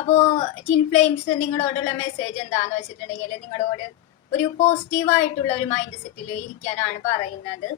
അപ്പോൾ tin flames നിങ്ങളോടുള്ള message എന്താന്ന് വെച്ചിട്ടുണ്ടെങ്കിൽ നിങ്ങളോട് ഒരു പോസിറ്റീവായിട്ടുള്ള ഒരു മൈൻഡ് സെറ്റിൽ ഇരിക്കാനാണ് പറയുന്നത്.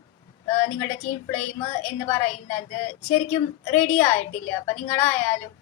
നിങ്ങളുടെ ടിൻ ഫ്ലെയിം എന്ന് പറയുന്നത് ശരിക്കും റെഡി ആയിട്ടില്ല. അപ്പം നിങ്ങളായാലും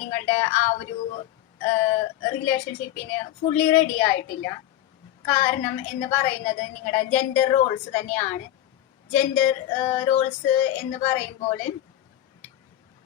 നിങ്ങളുടെ ആ ഒരു റിലേഷൻഷിപ്പിന് ഫുള്ളി റെഡി ആയിട്ടില്ല. കാരണം എന്ന് പറയുന്നത് നിങ്ങളുടെ ജെൻഡർ റോൾസ് തന്നെയാണ്. ജെൻഡർ റോൾസ് എന്ന് പറയുമ്പോൾ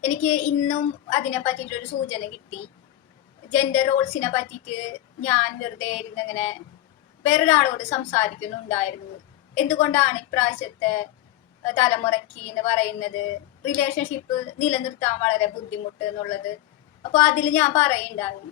എനിക്ക് ഇന്നും അതിനെ പറ്റിയിട്ടൊരു സൂചന കിട്ടി. ജെൻഡർ റോൾസിനെ പറ്റിയിട്ട് ഞാൻ വെറുതെ ഇരുന്നിങ്ങനെ വേറൊരാളോട് സംസാരിക്കുന്നുണ്ടായിരുന്നു. എന്തുകൊണ്ടാണ് ഇപ്രാവശ്യത്തെ തലമുറയ്ക്ക് എന്ന് പറയുന്നത് റിലേഷൻഷിപ്പ് നിലനിർത്താൻ വളരെ ബുദ്ധിമുട്ട് എന്നുള്ളത്. അപ്പോൾ അതിൽ ഞാൻ പറയുണ്ടായി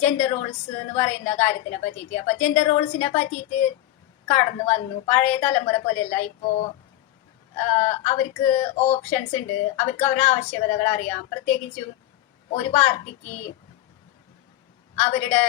ജെൻഡർ റോൾസ് എന്ന് പറയുന്ന കാര്യത്തിനെ പറ്റിയിട്ട്. അപ്പൊ ജെൻഡർ റോൾസിനെ പറ്റിയിട്ട് കടന്നു വന്നു. പഴയ തലമുറ പോലെയല്ല. ഇപ്പോ അവർക്ക് ഓപ്ഷൻസ് ഉണ്ട്, അവർക്ക് അവരുടെ ആവശ്യകതകൾ അറിയാം. പ്രത്യേകിച്ചും ഒരു പാർട്ടിക്ക് അവരുടെ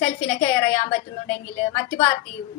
സെൽഫിനെ കെയർ ചെയ്യാൻ പറ്റുന്നുണ്ടെങ്കിൽ മറ്റു പാർട്ടിയും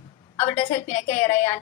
അവരുടെ സെൽഫിനെ കെയർ ചെയ്യാൻ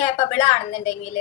കേപ്പബിൾ ആണെന്നുണ്ടെങ്കിൽ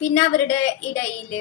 പിന്നെ അവരുടെ ഇടയിൽ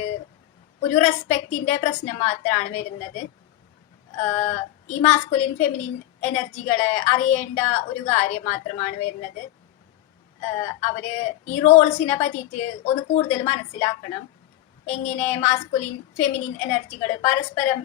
ഒരു റെസ്പെക്റ്റിന്റെ പ്രശ്നം മാത്രമാണ് വരുന്നത്. ഈ മാസ്കുലിൻ ഫെമിനിൻ എനർജികളെ അറിയേണ്ട ഒരു കാര്യം മാത്രമാണ് വരുന്നത്. അവര് ഈ റോൾസിനെ പറ്റിയിട്ട് ഒന്ന് കൂടുതൽ മനസ്സിലാക്കണം. എങ്ങനെ മാസ്കുലിൻ ഫെമിനിൻ എനർജികൾ പരസ്പരം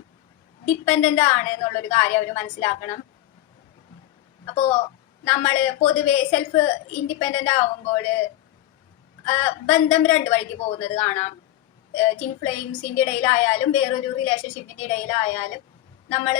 ഡിപ്പെൻഡന്റ് ആണ് എന്നുള്ളൊരു കാര്യം അവർ മനസ്സിലാക്കണം. അപ്പോ നമ്മള് പൊതുവെ സെൽഫ് ഇൻഡിപെൻഡന്റ് ആവുമ്പോൾ ബന്ധം രണ്ടു വഴിക്ക് പോകുന്നത് കാണാം. ടിൻ ഫ്ലെയിംസിന്റെ ഇടയിലായാലും വേറൊരു റിലേഷൻഷിപ്പിന്റെ ഇടയിലായാലും നമ്മൾ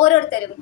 ഓരോരുത്തരും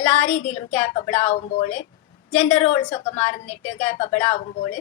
എല്ലാ രീതിയിലും കേപ്പബിൾ ആവുമ്പോൾ, ജെൻഡർ റോൾസ് ഒക്കെ മാറിന്നിട്ട് കേപ്പബിൾ ആകുമ്പോൾ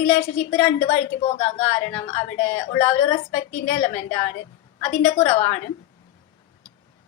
റിലേഷൻഷിപ്പ് രണ്ട് വഴിക്ക് പോകാൻ കാരണം അവിടെ ഉള്ള ഒരു റെസ്പെക്റ്റിന്റെ എലമെന്റ് ആണ്, അതിന്റെ കുറവാണ്.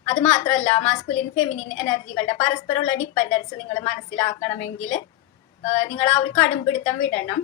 അത് മാത്രമല്ല, മാസ്കുലിൻ ഫെമിനിൻ എനർജികളുടെ പരസ്പരമുള്ള ഡിപ്പെൻഡൻസ് നിങ്ങൾ മനസ്സിലാക്കണമെങ്കിൽ നിങ്ങൾ ആ ഒരു കടുംപിടുത്തം വിടണം.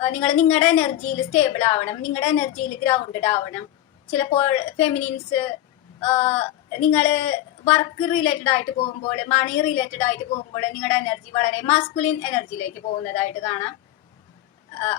നിങ്ങൾ നിങ്ങളുടെ എനർജിയിൽ സ്റ്റേബിൾ ആവണം, നിങ്ങളുടെ എനർജിയിൽ ഗ്രൗണ്ടഡ് ആവണം. ചിലപ്പോൾ ഫെമിനിൻസ് നിങ്ങൾ വർക്ക് റിലേറ്റഡ് ആയിട്ട് പോകുമ്പോൾ, മണി റിലേറ്റഡ് ആയിട്ട് പോകുമ്പോൾ നിങ്ങളുടെ എനർജി വളരെ മാസ്കുലിൻ എനർജിയിലേക്ക് പോകുന്നതായിട്ട് കാണാം.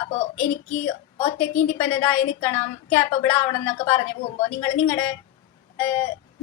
അപ്പോൾ എനിക്ക് ഒറ്റയ്ക്ക് ഇൻഡിപെൻഡന്റ് ആയി നിൽക്കണം, കേപ്പബിൾ ആവണം എന്നൊക്കെ പറഞ്ഞു പോകുമ്പോൾ നിങ്ങൾ നിങ്ങളുടെ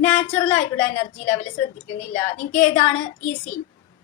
നാച്ചുറൽ ആയിട്ടുള്ള എനർജി ലെവൽ ശ്രദ്ധിക്കുന്നില്ല. നിങ്ങൾക്ക് ഏതാണ് ഈസി,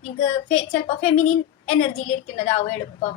നിങ്ങൾക്ക് ചിലപ്പോൾ ഫെമിനിൻ എനർജിയിൽ ഇരിക്കുന്നതാവും എളുപ്പം,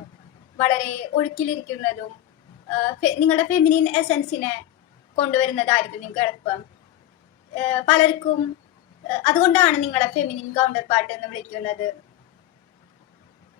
വളരെ ഒഴുക്കിലിരിക്കുന്നതും നിങ്ങളുടെ ഫെമിനിൻ എസൻസിനെ കൊണ്ടുവരുന്നതായിരിക്കും നിങ്ങൾക്ക് എളുപ്പം. പലർക്കും അതുകൊണ്ടാണ് നിങ്ങളെ ഫെമിനിൻ കൗണ്ടർ പാർട്ട് എന്ന് വിളിക്കുന്നത്.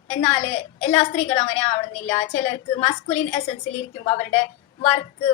എന്നാൽ എല്ലാ സ്ത്രീകളും അങ്ങനെ ആവണമെന്നില്ല. ചിലർക്ക് മസ്കുലിൻ എസൻസിൽ ഇരിക്കുമ്പോൾ അവരുടെ വർക്ക്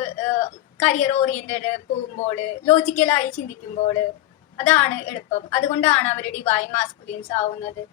കരിയർ ഓറിയന്റഡ് പോകുമ്പോൾ, ലോജിക്കലായി ചിന്തിക്കുമ്പോൾ അതാണ് എളുപ്പം. അതുകൊണ്ടാണ് അവർ ഡിവൈൻ മാസ്കുലിൻസ് ആവുന്നത്.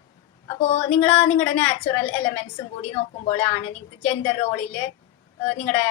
അപ്പോൾ നിങ്ങൾ ആ നിങ്ങളുടെ നാച്ചുറൽ എലമെന്റ്സും കൂടി നോക്കുമ്പോഴാണ് നിങ്ങൾക്ക് ജെൻഡർ റോളിൽ നിങ്ങളുടെ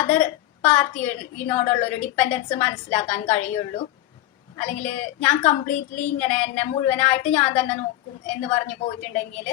അതർ പാർട്ടിയോടുള്ള ഒരു ഡിപ്പെൻഡൻസ് മനസ്സിലാക്കാൻ കഴിയുള്ളൂ. അല്ലെങ്കിൽ ഞാൻ കംപ്ലീറ്റ്ലി ഇങ്ങനെ എന്നെ മുഴുവനായിട്ട് ഞാൻ തന്നെ നോക്കും എന്ന് പറഞ്ഞു പോയിട്ടുണ്ടെങ്കിൽ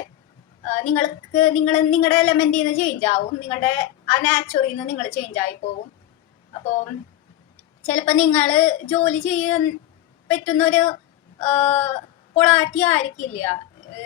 നിങ്ങളുടെ എലമെന്റിൽ നിന്ന് ചേഞ്ച് ആവും, നിങ്ങളുടെ ആ നാച്ചുറിൽ നിന്ന് നിങ്ങൾ ചേഞ്ച് ആയി പോകും. അപ്പോൾ ചിലപ്പോൾ നിങ്ങൾ ജോലി ചെയ്യാൻ പറ്റുന്നൊരു പൊളാരിറ്റി ആയിരിക്കില്ല,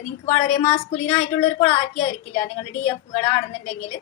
നിങ്ങൾക്ക് വളരെ മാസ്കുലിൻ ആയിട്ടുള്ള ഒരു പൊളാരിറ്റി ആയിരിക്കില്ല. നിങ്ങൾ DFകളാണെന്നുണ്ടെങ്കിൽ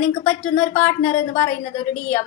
നിങ്ങൾക്ക് പറ്റുന്ന ഒരു പാർട്ട്ണർ എന്ന് പറയുന്നത് ഒരു DM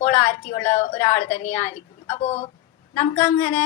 പൊളാരിറ്റി ഉള്ള ഒരാൾ തന്നെയായിരിക്കും. അപ്പോൾ നമുക്ക് അങ്ങനെ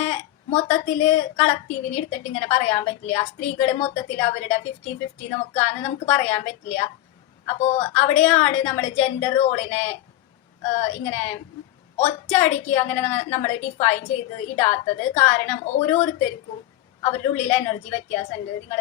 മൊത്തത്തിൽ കളക്റ്റീവിനെ എടുത്തിട്ട് ഇങ്ങനെ പറയാൻ പറ്റില്ല. സ്ത്രീകൾ മൊത്തത്തിൽ അവരുടെ 50-50 നോക്കാന്ന് നമുക്ക് പറയാൻ പറ്റില്ല. അപ്പോൾ അവിടെയാണ് നമ്മൾ ജെൻഡർ റോളിനെ ഇങ്ങനെ ഒറ്റയടിക്ക് അങ്ങനെ നമ്മൾ ഡിഫൈൻ ചെയ്ത് ഇടാത്തത്. കാരണം ഓരോരുത്തർക്കും അവരുടെ ഉള്ളിൽ എനർജി വ്യത്യാസമുണ്ട്. നിങ്ങൾ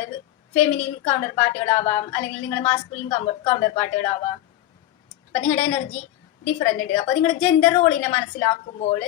ഫെമിനിൻ കൗണ്ടർ പാർട്ടുകളാവാം, അല്ലെങ്കിൽ നിങ്ങൾ മാസ്കുലിൻ കൗണ്ടർ പാർട്ടുകളാവാം. അപ്പൊ നിങ്ങളുടെ എനർജി ഡിഫറെന്റ് ഉണ്ട്. അപ്പൊ നിങ്ങൾ ജെൻഡർ റോളിനെ മനസ്സിലാക്കുമ്പോൾ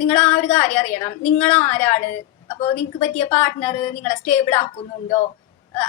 നിങ്ങൾ ആ ഒരു കാര്യം അറിയണം, നിങ്ങൾ ആരാണ്. അപ്പോൾ നിങ്ങൾക്ക് പറ്റിയ പാർട്ട്ണർ നിങ്ങളെ സ്റ്റേബിൾ ആക്കുന്നുണ്ടോ,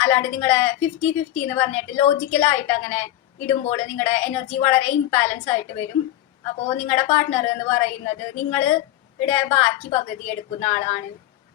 അല്ലാണ്ട് നിങ്ങളെ 50-50 എന്ന് പറഞ്ഞിട്ട് ലോജിക്കലായിട്ട് അങ്ങനെ ഇടുമ്പോൾ നിങ്ങളുടെ എനർജി വളരെ ഇംബാലൻസ് ആയിട്ട് വരും. അപ്പോൾ നിങ്ങളുടെ പാർട്ട്ണർ എന്ന് പറയുന്നത് നിങ്ങളുടെ ബാക്കി പകുതി എടുക്കുന്ന ആളാണ്.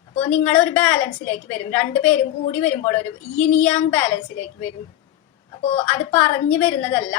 അപ്പോൾ നിങ്ങൾ ഒരു ബാലൻസിലേക്ക് വരും, രണ്ടുപേരും കൂടി വരുമ്പോൾ ഒരു യിൻ യാങ് ബാലൻസിലേക്ക് വരും. അപ്പോൾ അത് പറഞ്ഞു വരുന്നതല്ല,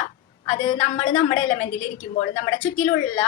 അത് നമ്മൾ നമ്മുടെ എലമെന്റിൽ ഇരിക്കുമ്പോൾ നമ്മുടെ ചുറ്റിലുള്ള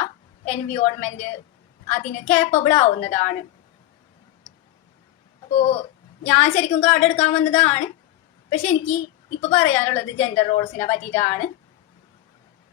എൻവിയോൺമെന്റ് അതിന് കേപ്പബിൾ ആവുന്നതാണ്. അപ്പോൾ ഞാൻ ശരിക്കും കാർഡ് എടുക്കാൻ വന്നതാണ്, പക്ഷെ എനിക്ക് ഇപ്പൊ പറയാനുള്ളത് ജെൻഡർ റോൾസിനെ പറ്റിയിട്ടാണ്.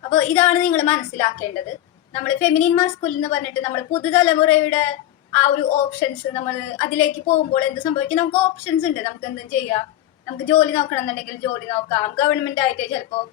അപ്പോൾ ഇതാണ് നിങ്ങൾ മനസ്സിലാക്കേണ്ടത്. നമ്മൾ ഫെമിനിൻ മാസ്കുലിൻ എന്ന് പറഞ്ഞിട്ട് നമ്മൾ പുതുതലമുറയുടെ ആ ഒരു ഓപ്ഷൻസ് നമ്മൾ അതിലേക്ക് പോകുമ്പോൾ എന്ത് സംഭവിക്കും? നമുക്ക് ഓപ്ഷൻസ് ഉണ്ട്, നമുക്ക് എന്തും ചെയ്യാം. നമുക്ക് ജോലി നോക്കണം എന്നുണ്ടെങ്കിൽ ജോലി നോക്കാം. ഗവൺമെന്റ് ആയിട്ട് ചിലപ്പോൾ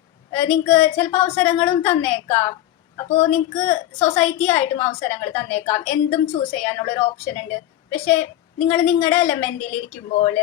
നിങ്ങൾക്ക് ചിലപ്പോൾ അവസരങ്ങളും തന്നേക്കാം. അപ്പോൾ നിങ്ങൾക്ക് സൊസൈറ്റി ആയിട്ടും അവസരങ്ങൾ തന്നേക്കാം. എന്തും ചൂസ് ചെയ്യാനുള്ള ഒരു ഓപ്ഷൻ ഉണ്ട്. പക്ഷെ നിങ്ങൾ നിങ്ങളുടെ എലമെന്റിൽ ഇരിക്കുമ്പോൾ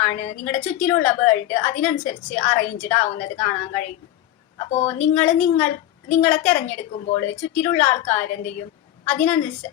ആണ് നിങ്ങളുടെ ചുറ്റിലുള്ള വേൾഡ് അതിനനുസരിച്ച് അറേഞ്ച്ഡ് ആവുന്നത് കാണാൻ കഴിയും. അപ്പോൾ നിങ്ങളെ തിരഞ്ഞെടുക്കുമ്പോൾ ചുറ്റിലുള്ള ആൾക്കാർ എന്ത് ചെയ്യും?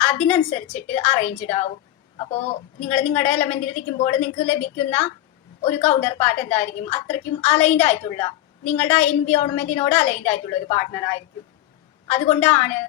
അതിനനുസരിച്ചിട്ട് അറേഞ്ച്ഡ് ആവും. അപ്പോൾ നിങ്ങളുടെ എലമെന്റിൽ ഇരിക്കുമ്പോൾ നിങ്ങൾക്ക് ലഭിക്കുന്ന ഒരു കൗണ്ടർ പാർട്ട് എന്തായിരിക്കും? അത്രയ്ക്കും അലൈൻഡ് ആയിട്ടുള്ള, നിങ്ങളുടെ എൻവിയോൺമെന്റിനോട് അലൈൻഡ് ആയിട്ടുള്ള ഒരു പാർട്ട്ണർ ആയിരിക്കും. അതുകൊണ്ടാണ്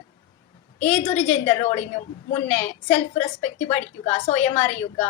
ഏതൊരു ജെൻഡർ റോളിനും മുന്നേ സെൽഫ് റെസ്പെക്ട് പഠിക്കുക, സ്വയം അറിയുക.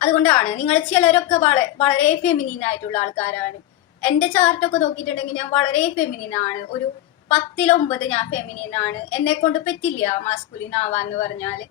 അതുകൊണ്ടാണ് നിങ്ങൾ ചിലരൊക്കെ വളരെ ഫെമിനിൻ ആയിട്ടുള്ള ആൾക്കാരാണ്. എന്റെ ചാർട്ടൊക്കെ നോക്കിയിട്ടുണ്ടെങ്കിൽ ഞാൻ വളരെ ഫെമിനിൻ ആണ്. ഒരു 10-9 ഞാൻ ഫെമിനിൻ ആണ്. എന്നെ കൊണ്ട് പറ്റില്ല മാസ്കുലിൻ ആവാന്ന് പറഞ്ഞാല്.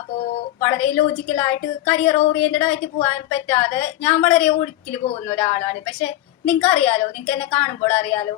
അപ്പോ വളരെ ലോജിക്കലായിട്ട് കരിയർ ഓറിയന്റഡ് ആയിട്ട് പോകാൻ പറ്റാതെ ഞാൻ വളരെ ഒഴുക്കിൽ പോകുന്ന ഒരാളാണ്. പക്ഷെ നിങ്ങൾക്ക് അറിയാലോ, നിങ്ങൾക്ക് എന്നെ കാണുമ്പോൾ അറിയാലോ,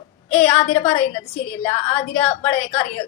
ആതിര പറയുന്നത് ശരിയല്ല, ആതിര വളരെ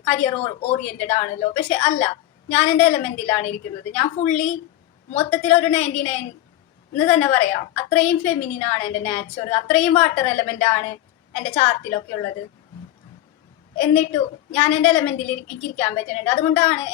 കരിയർ ഓറിയന്റഡ് ആണല്ലോ. പക്ഷെ അല്ല, ഞാൻ എന്റെ എലമെന്റിലാണ് ഇരിക്കുന്നത്. ഞാൻ ഫുള്ളി മൊത്തത്തിൽ ഒരു 99 എന്ന് തന്നെ പറയാം. അത്രയും ഫെമിനിൻ ആണ് എന്റെ നാച്ചർ, അത്രയും വാട്ടർ എലമെന്റ് ആണ് എന്റെ ചാർട്ടിലൊക്കെ ഉള്ളത്. എന്നിട്ടും ഞാൻ എന്റെ എലമെന്റിൽ എനിക്ക് ഇരിക്കാൻ പറ്റുന്നുണ്ട്. അതുകൊണ്ടാണ്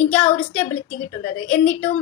എനിക്ക് ആ ഒരു സ്റ്റെബിലിറ്റി കിട്ടുന്നത്. എന്നിട്ടും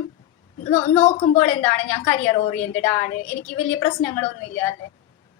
നോക്കുമ്പോൾ എന്താണ്, ഞാൻ കരിയർ ഓറിയന്റഡ് ആണ്, എനിക്ക് വലിയ പ്രശ്നങ്ങളൊന്നുമില്ല അല്ലേ.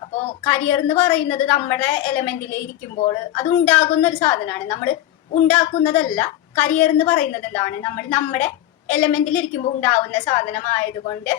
അപ്പോൾ കരിയർ എന്ന് പറയുന്നത് നമ്മുടെ എലമെന്റിൽ ഇരിക്കുമ്പോൾ അത് ഉണ്ടാകുന്ന ഒരു സാധനമാണ്, നമ്മൾ ഉണ്ടാക്കുന്നതല്ല. കരിയർ എന്ന് പറയുന്നത് എന്താണ്, നമ്മുടെ എലമെന്റിൽ ഇരിക്കുമ്പോൾ ഉണ്ടാവുന്ന സാധനമായതുകൊണ്ട്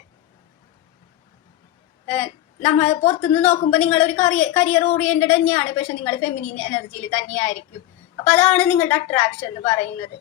നമ്മൾ പുറത്തുനിന്ന് നോക്കുമ്പോൾ നിങ്ങൾ ഒരു കരിയർ ഓറിയന്റഡ് തന്നെയാണ്, പക്ഷെ നിങ്ങൾ ഫെമിനിൻ എനർജിയിൽ തന്നെയായിരിക്കും. അപ്പൊ അതാണ് നിങ്ങളുടെ അട്രാക്ഷൻ എന്ന് പറയുന്നത്.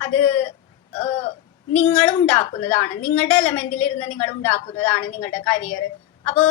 അത് നിങ്ങൾ ഉണ്ടാക്കുന്നതാണ്, നിങ്ങളുടെ എലമെന്റിൽ ഇരുന്ന് നിങ്ങൾ ഉണ്ടാക്കുന്നതാണ് നിങ്ങളുടെ കരിയർ. അപ്പോൾ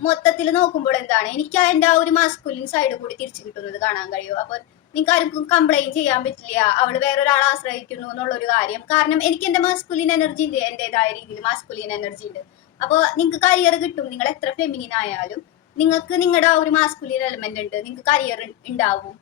മൊത്തത്തിൽ നോക്കുമ്പോൾ എന്താണ്, എനിക്ക് എൻ്റെ ആ ഒരു മാസ്കുലിൻ സൈഡ് കൂടി തിരിച്ചു കിട്ടുന്നത് കാണാൻ കഴിയും. അപ്പൊ നിങ്ങൾക്ക് ആർക്കും കംപ്ലൈന്റ് ചെയ്യാൻ പറ്റില്ല അവള് വേറൊരാളെ ആശ്രയിക്കുന്നു എന്നുള്ളൊരു കാര്യം. കാരണം എനിക്ക് എന്റെ മാസ്കുലിൻ എനർജി ഉണ്ട്, എന്റേതായ രീതിയിൽ മാസ്കുലിൻ എനർജി ഉണ്ട്. അപ്പോൾ നിങ്ങൾക്ക് കരിയർ കിട്ടും. നിങ്ങൾ എത്ര ഫെമിനിൻ ആയാലും നിങ്ങൾക്ക് നിങ്ങളുടെ ആ ഒരു മാസ്കുലിൻ എലമെന്റ് ഉണ്ട്, നിങ്ങൾക്ക് കരിയർ ഉണ്ടാവും.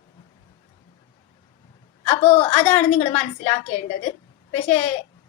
അപ്പോ അതാണ് നിങ്ങൾ മനസ്സിലാക്കേണ്ടത്. പക്ഷെ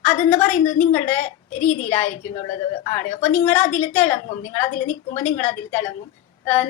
അതെന്ന് പറയുന്നത് നിങ്ങളുടെ രീതിയിലായിരിക്കും എന്നുള്ളത് ആണ്. അപ്പൊ നിങ്ങൾ അതിൽ തിളങ്ങും, നിങ്ങൾ അതിൽ നിൽക്കുമ്പോൾ നിങ്ങൾ അതിൽ തിളങ്ങും.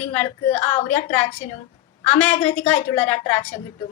നിങ്ങൾക്ക് ആ ഒരു അട്രാക്ഷനും ആ മാഗ്നറ്റിക് ആയിട്ടുള്ള ഒരു അട്രാക്ഷൻ കിട്ടും.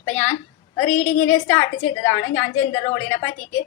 അപ്പൊ ഞാൻ റീഡിങ്ങിന് സ്റ്റാർട്ട് ചെയ്തതാണ്. ഞാൻ ജെൻഡർ റോളിനെ പറ്റിയിട്ട്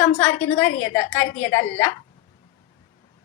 സംസാരിക്കുന്ന കരുതിയതല്ല.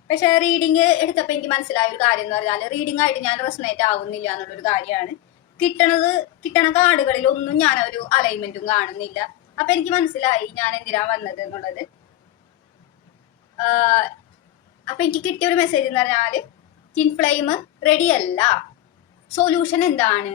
പക്ഷെ റീഡിങ് എടുത്തപ്പോൾ എനിക്ക് മനസ്സിലായ ഒരു കാര്യം എന്ന് പറഞ്ഞാൽ, റീഡിംഗ് ആയിട്ട് ഞാൻ റെസൊനേറ്റ് ആവുന്നില്ല എന്നുള്ളൊരു കാര്യമാണ്. കിട്ടണ കാർഡുകളിൽ ഒന്നും ഞാൻ ഒരു അലൈൻമെന്റും കാണുന്നില്ല. അപ്പൊ എനിക്ക് മനസ്സിലായി ഞാൻ എന്തിനാ വന്നത് എന്നുള്ളത്. അപ്പൊ എനിക്ക് കിട്ടിയ ഒരു മെസ്സേജ് എന്ന് പറഞ്ഞാല്, ടിൻ ഫ്ലെയിം റെഡി അല്ല. സൊല്യൂഷൻ എന്താണ്?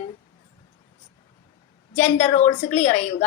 ജെൻഡർ റോൾസ് ക്ലിയർ ചെയ്യുക.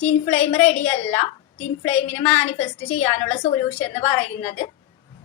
ടിൻ ഫ്ലെയിം റെഡി അല്ല. ടിൻ ഫ്ലെയിമിനെ മാനിഫെസ്റ്റ് ചെയ്യാനുള്ള സൊല്യൂഷൻ എന്ന് പറയുന്നത്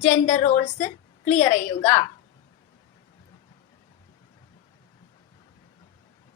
ജെൻഡർ റോൾസ് ക്ലിയർ ചെയ്യുക.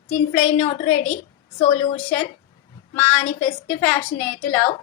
Twin flame not ready. Solution manifest passionate love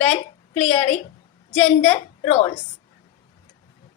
when clearing gender roles.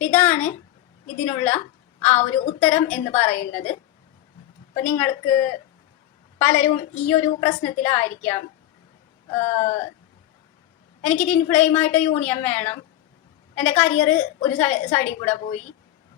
ഇതാണ് ഇതിനുള്ള ആ ഒരു ഉത്തരം എന്ന് പറയുന്നത്. അപ്പൊ നിങ്ങൾക്ക് പലരും ഈ ഒരു പ്രശ്നത്തിലായിരിക്കാം, എനിക്ക് ടിൻ ഫ്ലെയിമായിട്ട് യൂണിയൻ വേണം, എൻ്റെ കരിയർ ഒരു സൈഡിൽ കൂടെ പോയി,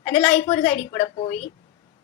എൻ്റെ ലൈഫ് ഒരു സൈഡിൽ കൂടെ പോയി,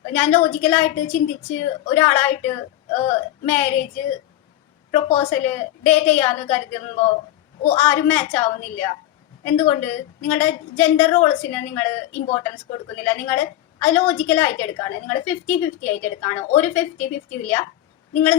ഞാൻ ലോജിക്കലായിട്ട് ചിന്തിച്ച് ഒരാളായിട്ട് മാരേജ് പ്രൊപ്പോസല് ഡേറ്റ് ചെയ്യാന്ന് കരുതുമ്പോൾ ആരും മാച്ച് ആവുന്നില്ല. എന്തുകൊണ്ട്? നിങ്ങളുടെ ജെൻഡർ റോൾസിന് നിങ്ങൾ ഇമ്പോർട്ടൻസ് കൊടുക്കുന്നില്ല. നിങ്ങൾ അത് ലോജിക്കലായിട്ട് എടുക്കാണ്, നിങ്ങൾ 50-50 ആയിട്ട് എടുക്കാണ്. ഒരു 50-50 ഇല്ല.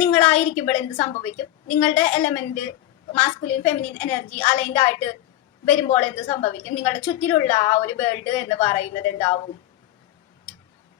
നിങ്ങളായിരിക്കുമ്പോൾ എന്ത് സംഭവിക്കും? നിങ്ങളുടെ element masculine feminine energy aligned ആയിട്ട് വരുമ്പോൾ എന്ത് സംഭവിക്കും? നിങ്ങളുടെ ചുറ്റിലുള്ള ആ ഒരു വേൾഡ് എന്ന് പറയുന്നത് എന്താവും?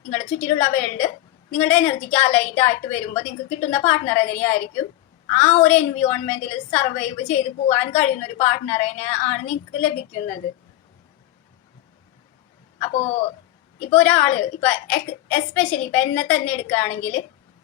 നിങ്ങളുടെ ചുറ്റിലുള്ള വേൾഡ് നിങ്ങളുടെ എനർജിക്ക് അലൈൻഡ് ആയിട്ട് വരുമ്പോൾ നിങ്ങൾക്ക് കിട്ടുന്ന പാർട്ട്ണർ എങ്ങനെയായിരിക്കും? ആ ഒരു എൻവിയോൺമെന്റിൽ സർവൈവ് ചെയ്ത് പോകാൻ കഴിയുന്ന ഒരു പാർട്ട്ണറിനെ ആണ് നിങ്ങൾക്ക് ലഭിക്കുന്നത്. അപ്പോ ഇപ്പൊ ഒരാള് എസ്പെഷ്യലി ഇപ്പൊ എന്നെ തന്നെ എടുക്കുകയാണെങ്കിൽ,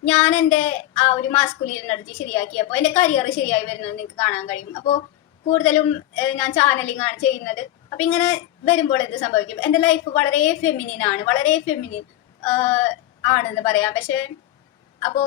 ഞാൻ എൻ്റെ ആ ഒരു മാസ്കുലിൻ എനർജി ശരിയാക്കിയപ്പോൾ എൻ്റെ കരിയർ ശരിയായി വരുന്നത് നിങ്ങൾക്ക് കാണാൻ കഴിയും. അപ്പോൾ കൂടുതലും ഞാൻ ചാനലിംഗ് ആണ് ചെയ്യുന്നത്. അപ്പൊ ഇങ്ങനെ വരുമ്പോൾ എന്ത് സംഭവിക്കും? എന്റെ ലൈഫ് വളരെ ഫെമിനിൻ ആണ്, വളരെ ഫെമിനിൻ ആണെന്ന് പറയാം. പക്ഷെ അപ്പോ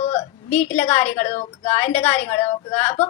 വീട്ടിലെ കാര്യങ്ങൾ നോക്കുക, എന്റെ കാര്യങ്ങൾ നോക്കുക. അപ്പൊ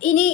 ഇനി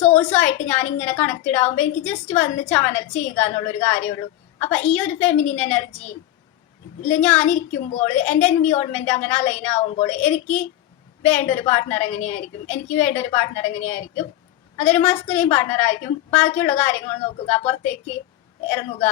സോഴ്സുമായിട്ട് ഞാൻ ഇങ്ങനെ കണക്റ്റഡ് ആകുമ്പോൾ എനിക്ക് ജസ്റ്റ് വന്ന് ചാനൽ ചെയ്യുക എന്നുള്ളൊരു കാര്യമുള്ളൂ. അപ്പൊ ഈ ഒരു ഫെമിനിൻ എനർജി ഞാനിരിക്കുമ്പോൾ എന്റെ എൻവിയോൺമെന്റ് അങ്ങനെ അലൈൻ ആവുമ്പോൾ എനിക്ക് വേണ്ട ഒരു പാർട്ട്ണർ എങ്ങനെയായിരിക്കും? എനിക്ക് വേണ്ട ഒരു പാർട്ട്ണർ എങ്ങനെയായിരിക്കും? അതൊരു മസ്കുലിൻ പാർട്ട്ണർ ആയിരിക്കും. ബാക്കിയുള്ള കാര്യങ്ങൾ നോക്കുക, പുറത്തേക്ക് ഇറങ്ങുക,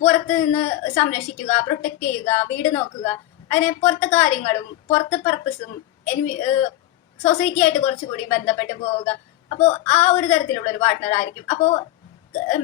പുറത്ത് നിന്ന് സംരക്ഷിക്കുക, പ്രൊട്ടക്ട് ചെയ്യുക, വീട് നോക്കുക, അതിനെ പുറത്തെ കാര്യങ്ങളും പുറത്തെ പർപ്പസും സൊസൈറ്റി ആയിട്ട് കുറച്ചുകൂടി ബന്ധപ്പെട്ട് പോവുക. അപ്പോൾ ആ ഒരു തരത്തിലുള്ള ഒരു പാർട്ട്ണർ ആയിരിക്കും. അപ്പോൾ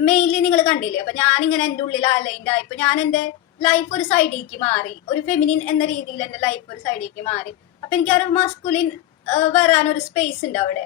മെയിൻലി നിങ്ങൾ കണ്ടില്ലേ, അപ്പൊ ഞാനിങ്ങനെ എൻ്റെ ഉള്ളിൽ അലൈൻഡ് ആയി. ഇപ്പൊ ഞാൻ എൻ്റെ ലൈഫ് ഒരു സൈഡിലേക്ക് മാറി, ഒരു ഫെമിനിൻ എന്ന രീതിയിൽ എൻ്റെ ലൈഫ് ഒരു സൈഡിലേക്ക് മാറി. അപ്പൊ എനിക്ക് ആ ഒരു മസ്കുലിൻ വരാനൊരു സ്പേസ് ഉണ്ട് അവിടെ.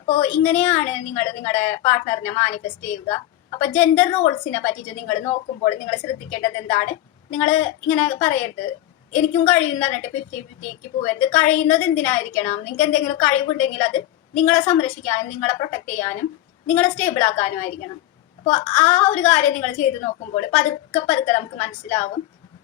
അപ്പോൾ ഇങ്ങനെയാണ് നിങ്ങൾ നിങ്ങളുടെ പാർട്ട്ണറിനെ മാനിഫെസ്റ്റ് ചെയ്യുക. അപ്പൊ ജെൻഡർ റോൾസിനെ പറ്റിയിട്ട് നിങ്ങൾ നോക്കുമ്പോൾ നിങ്ങൾ ശ്രദ്ധിക്കേണ്ടത് എന്താണ്? നിങ്ങൾ ഇങ്ങനെ പറയരുത് എനിക്കും കഴിയുന്ന പറഞ്ഞിട്ട് 50-50ക്ക് പോകരുത്. കഴിയുന്നത് എന്തിനായിരിക്കണം? നിങ്ങൾക്ക് എന്തെങ്കിലും കഴിവുണ്ടെങ്കിൽ അത് നിങ്ങളെ സംരക്ഷിക്കാനും നിങ്ങളെ പ്രൊട്ടക്ട് ചെയ്യാനും നിങ്ങളെ സ്റ്റേബിൾ ആക്കാനും ആയിരിക്കണം. അപ്പോൾ ആ ഒരു കാര്യം നിങ്ങൾ ചെയ്ത് നോക്കുമ്പോൾ പതുക്കെ പതുക്കെ നമുക്ക് മനസ്സിലാവും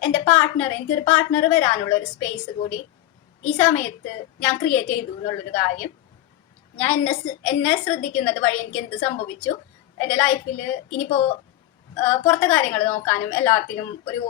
എൻ്റെ പാർട്ട്ണർ, എനിക്കൊരു പാർട്ട്ണർ വരാനുള്ള ഒരു സ്പേസ് കൂടി ഈ സമയത്ത് ഞാൻ ക്രിയേറ്റ് ചെയ്തു എന്നുള്ളൊരു കാര്യം. ഞാൻ എന്നെ ശ്രദ്ധിക്കുന്നത് വഴി എനിക്ക് എന്ത് സംഭവിച്ചു എൻ്റെ ലൈഫിൽ. ഇനിയിപ്പോ പുറത്തെ കാര്യങ്ങൾ നോക്കാനും എല്ലാത്തിനും ഒരു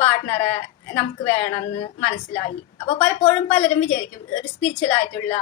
പാർട്ട്ണറെ നമുക്ക് വേണമെന്ന് മനസ്സിലായി. അപ്പോൾ പലപ്പോഴും പലരും വിചാരിക്കും ഒരു സ്പിരിച്വൽ ആയിട്ടുള്ള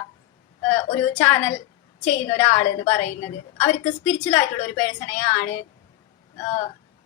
ഒരു ചാനൽ ചെയ്യുന്ന ഒരാൾ എന്ന് പറയുന്നത് അവർക്ക് സ്പിരിച്വൽ ആയിട്ടുള്ള ഒരു പേഴ്സണെയാണ്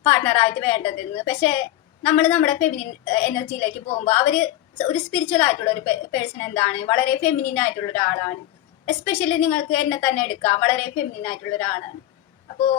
പാർട്ട്ണറായിട്ട് വേണ്ടതെന്ന്. പക്ഷെ നമ്മൾ നമ്മുടെ ഫെമിനിൻ എനർജിയിലേക്ക് പോകുമ്പോൾ അവര് ഒരു സ്പിരിച്വൽ ആയിട്ടുള്ള ഒരു പേഴ്സൺ എന്താണ്? വളരെ ഫെമിനിൻ ആയിട്ടുള്ള ഒരാളാണ്. എസ്പെഷ്യലി നിങ്ങൾക്ക് എന്നെ തന്നെ എടുക്കാം, വളരെ ഫെമിനിൻ ആയിട്ടുള്ള ഒരാളാണ്. അപ്പോൾ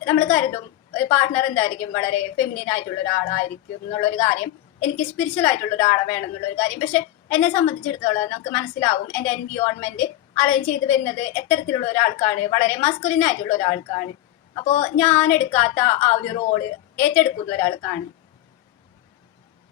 നമ്മൾ കരുതും ഒരു പാർട്ട്ണർ എന്തായിരിക്കും? വളരെ ഫെമിനിൻ ആയിട്ടുള്ള ഒരാളായിരിക്കും എന്നുള്ളൊരു കാര്യം. എനിക്ക് സ്പിരിച്വൽ ആയിട്ടുള്ള ഒരാളെ വേണം എന്നുള്ളൊരു കാര്യം. പക്ഷെ എന്നെ സംബന്ധിച്ചിടത്തോളം നമുക്ക് മനസ്സിലാവും എൻ്റെ എൻവിയോൺമെന്റ് അലൈൻ ചെയ്ത് വരുന്നത് എത്തരത്തിലുള്ള ഒരാൾക്കാണ്? വളരെ മസ്കുലിൻ ആയിട്ടുള്ള ഒരാൾക്കാണ്. അപ്പോൾ ഞാൻ എടുക്കാത്ത ആ ഒരു റോള് ഏറ്റെടുക്കുന്ന ഒരാൾക്കാണ്.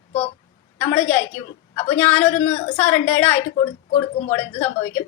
അപ്പോൾ നമ്മൾ വിചാരിക്കും അപ്പോൾ ഞാനൊരൊന്ന് സറണ്ടേർഡ് ആയിട്ട് കൊടുക്കുമ്പോൾ എന്ത് സംഭവിക്കും?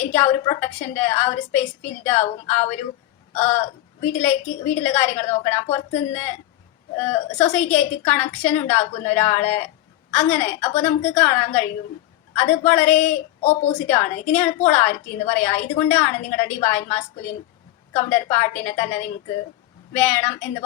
എനിക്ക് ആ ഒരു പ്രൊട്ടക്ഷന്റെ ആ ഒരു സ്പേസ് ഫിൽഡ് ആവും. ആ ഒരു വീട്ടിലെ കാര്യങ്ങൾ നോക്കണം, പുറത്തുനിന്ന് സൊസൈറ്റി ആയിട്ട് കണക്ഷൻ ഉണ്ടാക്കുന്ന ഒരാളെ അങ്ങനെ. അപ്പൊ നമുക്ക് കാണാൻ കഴിയും അത് വളരെ ഓപ്പോസിറ്റ് ആണ്. ഇതിനെയാണ് പോളാരിറ്റി എന്ന് പറയാ. ഇതുകൊണ്ടാണ് നിങ്ങളുടെ ഡിവൈൻ മാസ്കുലിൻ കൗണ്ടർ പാർട്ടിനെ തന്നെ നിങ്ങൾക്ക് വേണം എന്ന്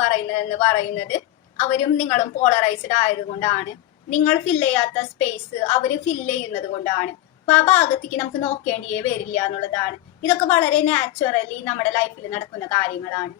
പറയുന്നത് അവരും നിങ്ങളും പോളറൈസ്ഡ് ആയതുകൊണ്ടാണ്. നിങ്ങൾ ഫില്ല് ചെയ്യാത്ത സ്പേസ് അവര് ഫില്ല് ചെയ്യുന്നത് കൊണ്ടാണ്. അപ്പൊ ആ ഭാഗത്തേക്ക് നമുക്ക് നോക്കേണ്ടിയേ വരില്ല എന്നുള്ളതാണ്. ഇതൊക്കെ വളരെ നാച്ചുറലി നമ്മുടെ ലൈഫിൽ നടക്കുന്ന കാര്യങ്ങളാണ്.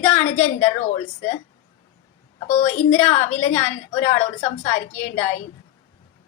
ഇതാണ് ജെൻഡർ റോൾസ്. അപ്പോ ഇന്ന് രാവിലെ ഞാൻ ഒരാളോട് സംസാരിക്കുകയുണ്ടായി,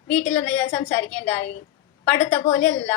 വീട്ടിൽ തന്നെ ഞാൻ സംസാരിക്കുകയുണ്ടായി. പണ്ടത്തെ പോലെയല്ല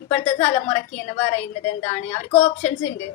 ഇപ്പോഴത്തെ തലമുറയ്ക്ക് എന്ന് പറയുന്നത് എന്താണ്? അവർക്ക് ഓപ്ഷൻസ് ഉണ്ട്.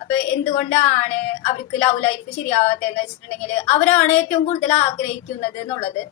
അപ്പൊ എന്തുകൊണ്ടാണ് അവർക്ക് ലവ് ലൈഫ് ശരിയാവാത്തതെന്ന് വെച്ചിട്ടുണ്ടെങ്കിൽ അവരാണ് ഏറ്റവും കൂടുതൽ ആഗ്രഹിക്കുന്നത് എന്നുള്ളത്.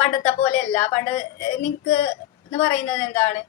പണ്ടത്തെ പോലെയല്ല. പണ്ട് നിനക്ക് എന്ന് പറയുന്നത് എന്താണ്?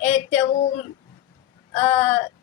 ഏറ്റവും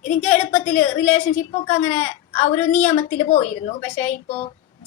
എനിക്ക് എളുപ്പത്തില് റിലേഷൻഷിപ്പ് ഒക്കെ അങ്ങനെ ആ ഒരു നിയമത്തിൽ പോയിരുന്നു. പക്ഷെ ഇപ്പോ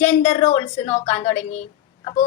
ജെൻഡർ റോൾസ് നോക്കാൻ തുടങ്ങി. അപ്പോ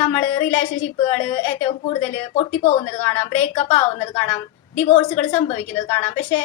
നമ്മള് റിലേഷൻഷിപ്പുകൾ ഏറ്റവും കൂടുതൽ പൊട്ടിപ്പോകുന്നത് കാണാം, ബ്രേക്കപ്പ് ആവുന്നത് കാണാം, ഡിവോഴ്സുകൾ സംഭവിക്കുന്നത് കാണാം. പക്ഷെ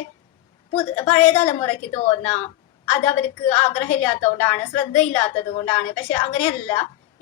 പഴയ തലമുറയ്ക്ക് തോന്നാം അത് അവർക്ക് ആഗ്രഹമില്ലാത്തതുകൊണ്ടാണ്, ശ്രദ്ധയില്ലാത്തത് കൊണ്ടാണ്. പക്ഷെ അങ്ങനെയല്ല.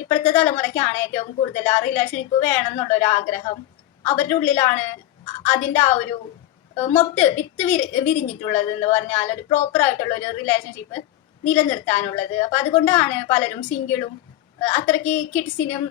ഇപ്പോഴത്തെ തലമുറയ്ക്കാണ് ഏറ്റവും കൂടുതൽ ആ റിലേഷൻഷിപ്പ് വേണം എന്നുള്ള ഒരു ആഗ്രഹം. അവരുടെ ഉള്ളിലാണ് അതിന്റെ ആ ഒരു വിത്ത് വിരിഞ്ഞിട്ടുള്ളത് എന്ന് പറഞ്ഞാൽ ഒരു പ്രോപ്പർ ആയിട്ടുള്ള ഒരു റിലേഷൻഷിപ്പ് നിലനിർത്താനുള്ളത്. അപ്പൊ അതുകൊണ്ടാണ് പലരും സിംഗിളും അത്രയ്ക്ക് കിഡ്സിനും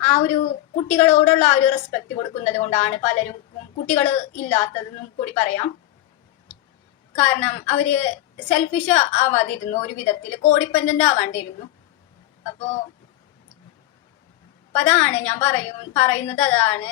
ആ ഒരു കുട്ടികളോടുള്ള ആ ഒരു റെസ്പെക്ട് കൊടുക്കുന്നത് കൊണ്ടാണ് പലരും കുട്ടികൾ ഇല്ലാത്തതെന്നും കൂടി പറയാം. കാരണം അവര് സെൽഫിഷ് ആവാതിരുന്നു, ഒരു വിധത്തിൽ കോഡിപ്പെൻഡന്റ് ആവാണ്ടിരുന്നു. അപ്പോ അതാണ് ഞാൻ പറയുന്നത്. അതാണ്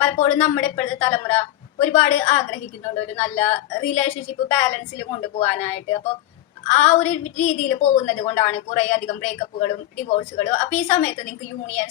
പലപ്പോഴും നമ്മുടെ ഇപ്പോഴത്തെ തലമുറ ഒരുപാട് ആഗ്രഹിക്കുന്നുണ്ട് ഒരു നല്ല റിലേഷൻഷിപ്പ് ബാലൻസിൽ കൊണ്ടുപോകാനായിട്ട്. അപ്പോൾ ആ ഒരു രീതിയിൽ പോകുന്നത് കൊണ്ടാണ് കുറെ അധികം ബ്രേക്കപ്പുകളും ഡിവോഴ്സുകളും. അപ്പൊ ഈ സമയത്ത് നിങ്ങൾക്ക് യൂണിയൻ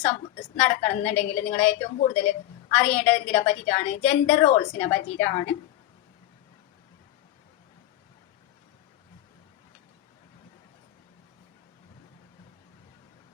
നടക്കണം എന്നുണ്ടെങ്കിൽ നിങ്ങൾ ഏറ്റവും കൂടുതൽ അറിയേണ്ടത് എന്തിനെ പറ്റിയിട്ടാണ്? ജെൻഡർ റോൾസിനെ പറ്റിയിട്ടാണ്.